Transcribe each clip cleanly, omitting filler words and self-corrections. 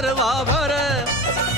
सर्वाभर,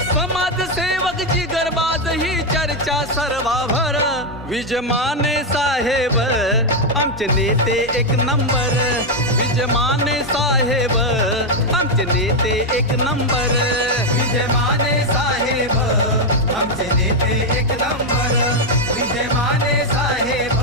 समाजसेवक जिगरबाज ही चर्चा सर्वाभर. विजमाने साहेब आमचे नेते एक नंबर, विजमाने साहेब आमचे नेते एक नंबर. विजयमाने साहेब आमचे नेते एक नंबर, विजयमाने साहेब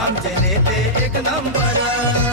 आमचे नेते एक नंबर.